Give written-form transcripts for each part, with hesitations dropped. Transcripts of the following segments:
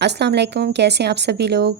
السلام علیکم، کیسے ہیں آپ سبھی لوگ؟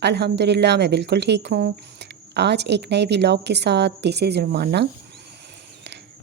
الحمدللہ میں بالکل ٹھیک ہوں۔ آج ایک نئے ولاگ کے ساتھ دس از رومانہ۔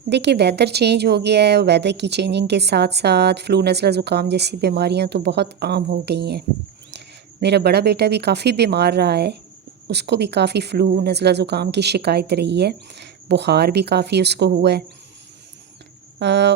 دیکھیے ویدر چینج ہو گیا ہے اور ویدر کی چینجنگ کے ساتھ ساتھ فلو، نزلہ زکام جیسی بیماریاں تو بہت عام ہو گئی ہیں۔ میرا بڑا بیٹا بھی کافی بیمار رہا ہے، اس کو بھی کافی فلو، نزلہ زکام کی شکایت رہی ہے، بخار بھی کافی اس کو ہوا ہے۔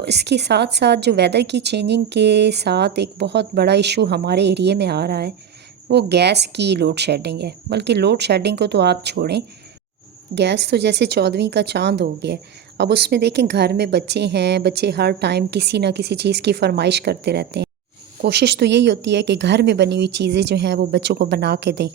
اس کے ساتھ ساتھ جو ویدر کی چینجنگ کے ساتھ ایک بہت بڑا ایشو ہمارے ایریے میں آ رہا ہے وہ گیس کی لوڈ شیڈنگ ہے۔ بلکہ لوڈ شیڈنگ کو تو آپ چھوڑیں، گیس تو جیسے 14ویں کا چاند ہو گیا۔ اب اس میں دیکھیں گھر میں بچے ہیں، بچے ہر ٹائم کسی نہ کسی چیز کی فرمائش کرتے رہتے ہیں۔ کوشش تو یہی ہوتی ہے کہ گھر میں بنی ہوئی چیزیں جو ہیں وہ بچوں کو بنا کے دیں۔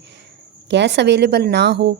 گیس اویلیبل نہ ہو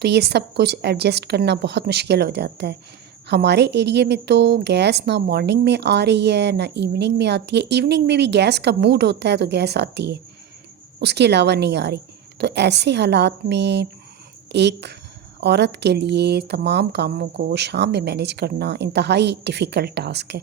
تو یہ سب کچھ ایڈجسٹ کرنا بہت مشکل ہو جاتا ہے۔ ہمارے ایریے میں تو گیس نہ مارننگ میں آ رہی ہے نہ ایوننگ میں آتی ہے۔ ایوننگ میں بھی گیس کا موڈ ہوتا ہے تو گیس آتی ہے، اس کے علاوہ نہیں آ رہی۔ تو ایسے حالات میں ایک عورت کے لیے تمام کاموں کو شام میں مینیج کرنا انتہائی ڈیفیکلٹ ٹاسک ہے،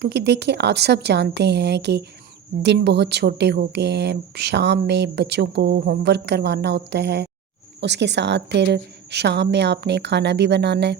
کیونکہ دیکھیں آپ سب جانتے ہیں کہ دن بہت چھوٹے ہو گئے ہیں، شام میں بچوں کو ہوم ورک کروانا ہوتا ہے، اس کے ساتھ پھر شام میں آپ نے کھانا بھی بنانا ہے،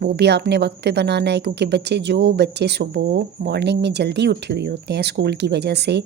وہ بھی آپ نے وقت پہ بنانا ہے، کیونکہ بچے صبح مارننگ میں جلدی اٹھے ہوئے ہوتے ہیں اسکول کی وجہ سے،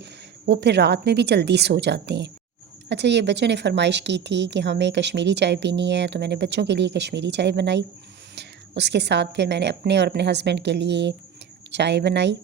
وہ پھر رات میں بھی جلدی سو جاتے ہیں۔ اچھا، یہ بچوں نے فرمائش کی تھی کہ ہمیں کشمیری چائے پینی ہے، تو میں نے بچوں کے لیے کشمیری چائے بنائی، اس کے ساتھ پھر میں نے اپنے اور اپنے ہسبینڈ کے لیے چائے بنائی۔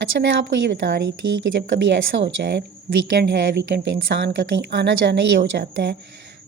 اچھا، میں آپ کو یہ بتا رہی تھی کہ جب کبھی ایسا ہو جائے، ویکینڈ ہے، ویکینڈ پہ انسان کا کہیں آنا جانا یہ ہو جاتا ہے،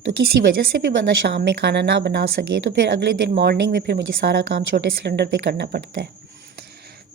تو کسی وجہ سے بھی بندہ شام میں کھانا نہ بنا سکے تو پھر اگلے دن مارننگ میں پھر مجھے سارا کام چھوٹے سلنڈر پہ کرنا پڑتا ہے۔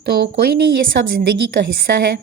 تو کوئی نہیں، یہ سب زندگی کا حصہ ہے۔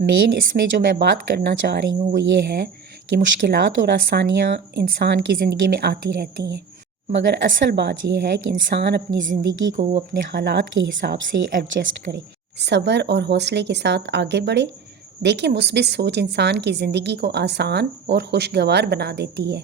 مین اس میں جو میں بات کرنا چاہ رہی ہوں وہ یہ ہے کہ مشکلات اور آسانیاں انسان کی زندگی میں آتی رہتی ہیں، مگر اصل بات یہ ہے کہ انسان اپنی زندگی کو اپنے حالات کے حساب سے ایڈجسٹ کرے، صبر اور حوصلے کے ساتھ آگے بڑھے۔ دیکھیں مثبت سوچ انسان کی زندگی کو آسان اور خوشگوار بنا دیتی ہے۔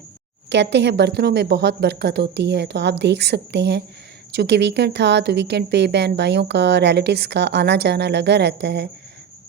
کہتے ہیں برتنوں میں بہت برکت ہوتی ہے، تو آپ دیکھ سکتے ہیں چونکہ ویکینڈ تھا تو ویکینڈ پہ بہن بھائیوں کا، ریلیٹیوز کا آنا جانا لگا رہتا ہے۔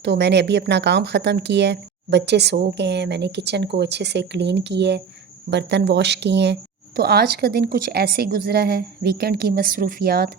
تو میں نے ابھی اپنا کام ختم کیا ہے، بچے سو گئے ہیں، میں نے کچن کو اچھے سے کلین کیا ہے، برتن واش کیے ہیں۔ تو آج کا دن کچھ ایسے گزرا ہے، ویکینڈ کی مصروفیات۔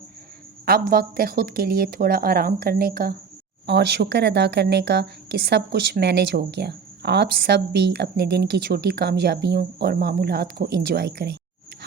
اب وقت ہے خود کے لیے تھوڑا آرام کرنے کا اور شکر ادا کرنے کا کہ سب کچھ مینیج ہو گیا۔ آپ سب بھی اپنے دن کی چھوٹی کامیابیوں اور معمولات کو انجوائے کریں۔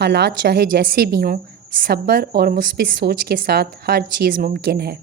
حالات چاہے جیسے بھی ہوں، صبر اور مثبت سوچ کے ساتھ ہر چیز ممکن ہے۔